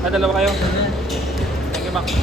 Dalawa kayo. Thank you, Mac. Thank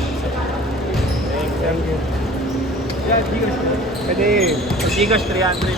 you. Yeah, Gcash. Pwede. Gcash 300.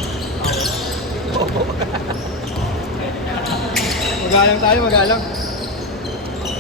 Magalang tayo, magalang.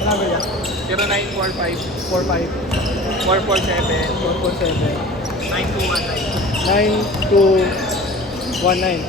Ano ba yan? 0945 45 447 447 9219. 9219.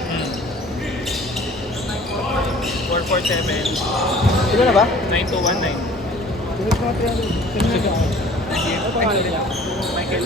447 Sino na ba? 9219. Sino na 300? Sino na ba? Ano pangalan niya? Michael.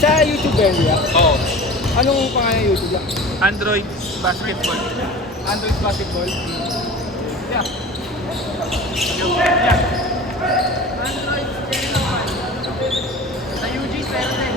Sa YouTube ba yun? Oo. Anong pangalan ng YouTube niya? Android basketball. Android Basketball? Yeah. Yeah. Sa UG, pero din.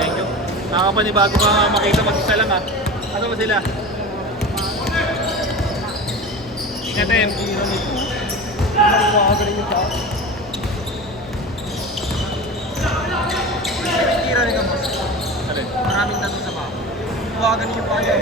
Thank you. Nakakapanibago ka nga makita mag-isa lang ha. Ano ba sila? Ingatin. Nakuha ka rin yung tao. Tira rin ka, boss. Ano yun? Maraming tanong sa mga. Huwagan niyo pa kayo,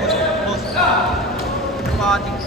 boss. Pating.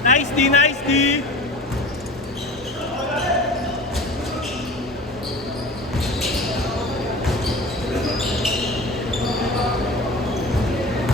Nice D, nice D!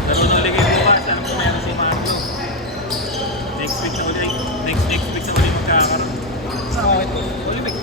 Laro na ulit kayo bukas. Alam ko meron si Marlo. Next week na ulit. Next week na ulit magkakaroon. Bakit? Olympic.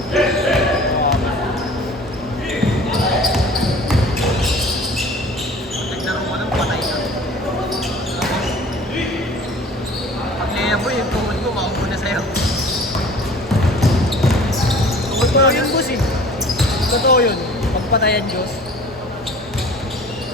Naglaro ko ng patay na. Pag layabo yung tuhod ko, maupo na sa'yo. Totoo yun, boss eh. Totoo yun. Pagpatayan Diyos.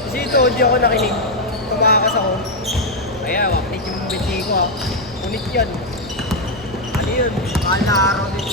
Kasi ito, hindi ako nakinig. Tumakas ako. Kaya, wakit yung binti ko ha. Ulit yan. Ano yun? Mahal na araw din.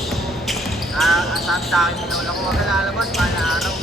Sabi sa akin, wala ko wag lalabas, mahal na araw.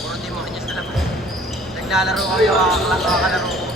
Puro di mo kanya sa labas. Naglalaro kami, makakalaro ko.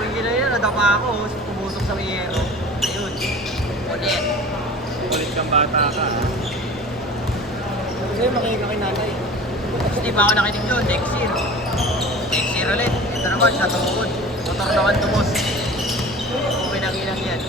Sige na yun, nadapa ako, tumusok sa miyero. Ayun, ulit. Ulit kang bata ka. Kasi makinig ka kay nanay. Hindi pa ako nakinig doon, next year. Next year ulit. Ito naman, sa tuhod. Motor naman to, boss. Okay nang ilang yan.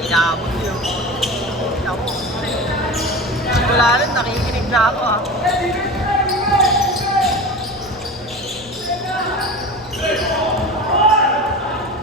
Inaabot yun. Ako. Simula nun, nakikinig na ako ha.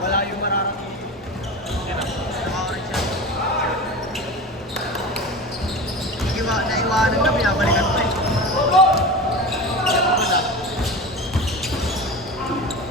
Wala yung mararating. Naka-orange siya. Sige ba, naiwanan na, pinabalikan ko eh.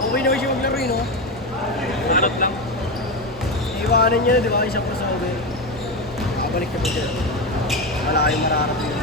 Okay naman siya maglaro yun, no? Harap lang. Iiwanan niya, di ba? Isang pa sa uwi. Babalik ka pa siya. Wala kayong mararating.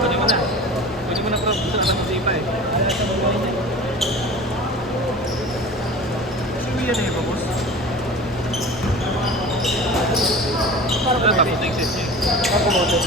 Kunin mo na. Kunin mo na, Prof. Gusto na sa musipa eh. Sige yan eh, boss. Wala, tapos na yung set niya. Ako mo ito.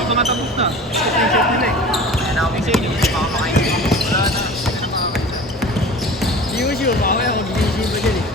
Yung mga tapos na. Tapos na yung set nila eh. Kaya na ako sa inyo, hindi pa ako makainin. Wala na. Hindi na makakain. Hindi ko sure, baka kaya magigising pa dyan eh.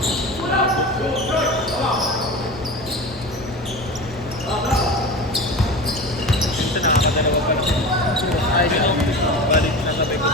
Minsan nakakadalawa pa lang. Ay, yun o. Balik, nasabay ko.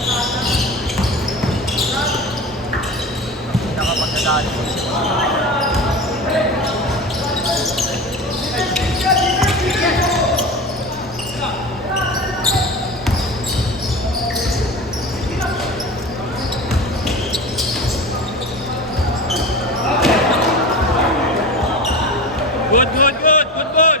Good, good, good, good, good.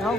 No?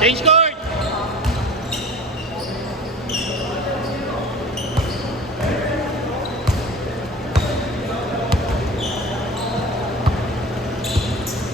Change court.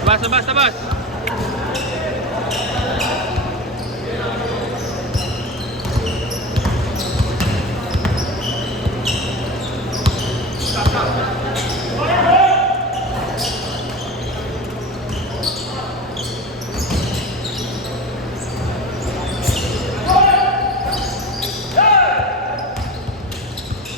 Tabas, tabas, tabas.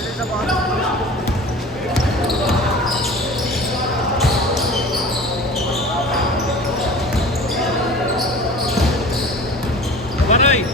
Ano sa mga? Baray.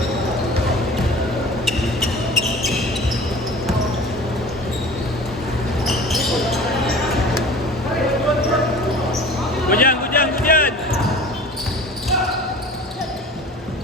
Good yan, good yan, good yan.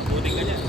Buting ka dyan.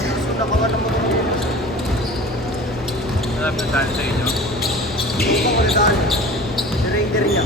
Gusto na kawan ng mga Alam na tayo sa inyo. gusto ko rin daan. Raider niya.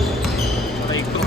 Okay, ito.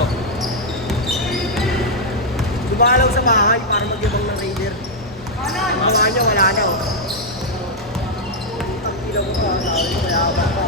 Dumalaw sa bahay para magyabang ng Raider. Gawa niya, wala na oh. Ang ilaw ko pa, sabi ko mayabang pa.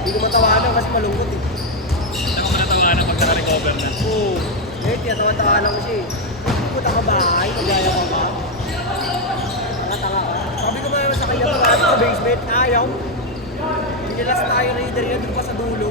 Hindi ko matawanan kasi malungkot eh. Saan mo natawanan pag naka-recover na? Oo. Eh, tinatawa-tawanan ko siya eh. Pupunta ka bahay, magyaya ka ba? Tanga-tanga ka. Sabi ko ba naman sa kanya, tawagin sa basement, ayaw. Pinilas tayo Raider yan doon pa sa dulo.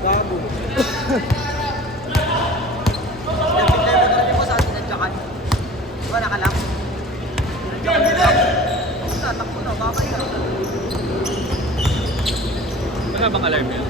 Gago. Sinabit na yung mo sa atin nandiyakan. Diba nakalap? Nandiyakan nila. Tatakbo na, bakay na. Wala bang alarm yan?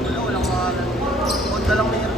Wala, walang mga onda lang na yan.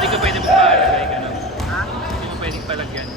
Hindi ka pwede magpalagay ka na. Ha? Hindi mo pwedeng palagyan.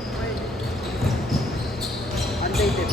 Undated.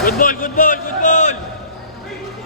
Good ball, good ball, good ball!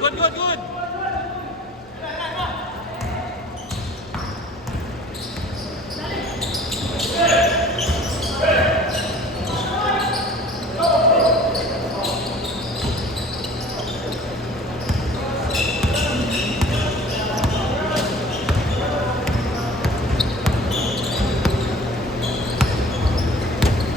Good, good, good!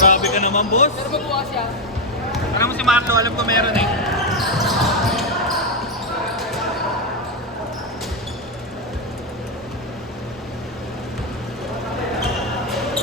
Grabe ka naman, boss. Pero magbukas siya. Parang mo si Marto, alam ko meron eh.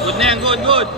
Good na yan, good, good.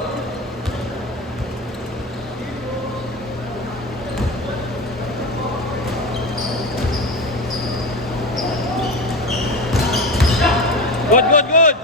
Good, good, good.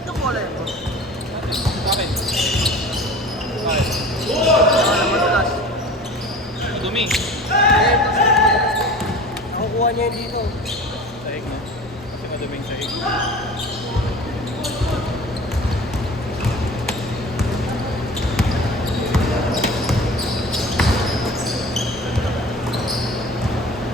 Ito ko wala yun. Bakit? Bakit? Wala madulas. Dumi. Nakukuha niya yun dito. Sahig mo. Kasi maduming sahig.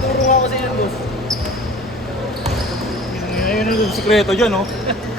Papaturo nga ako sa inyo, boss. Ayun ang sikreto dyan, oh.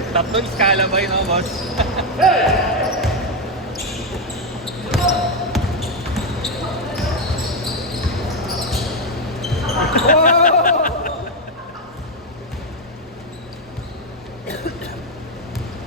Tatlong skala ba yun, boss?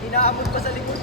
Inaabot pa sa likod.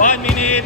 1 minute.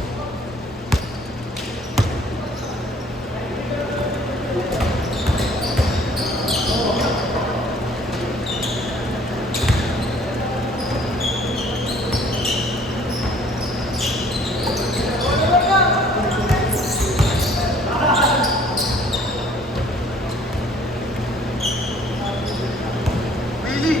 Willie!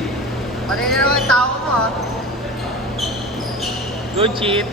Mali na naman yung tao mo, ha? Good cheat.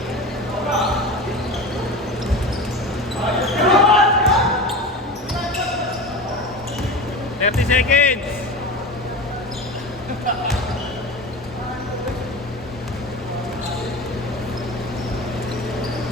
$30 seconds.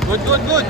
Good, good, good.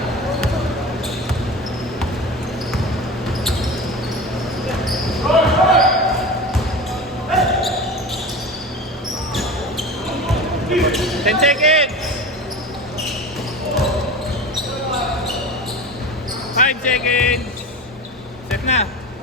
Ten seconds. 5 seconds. Set na.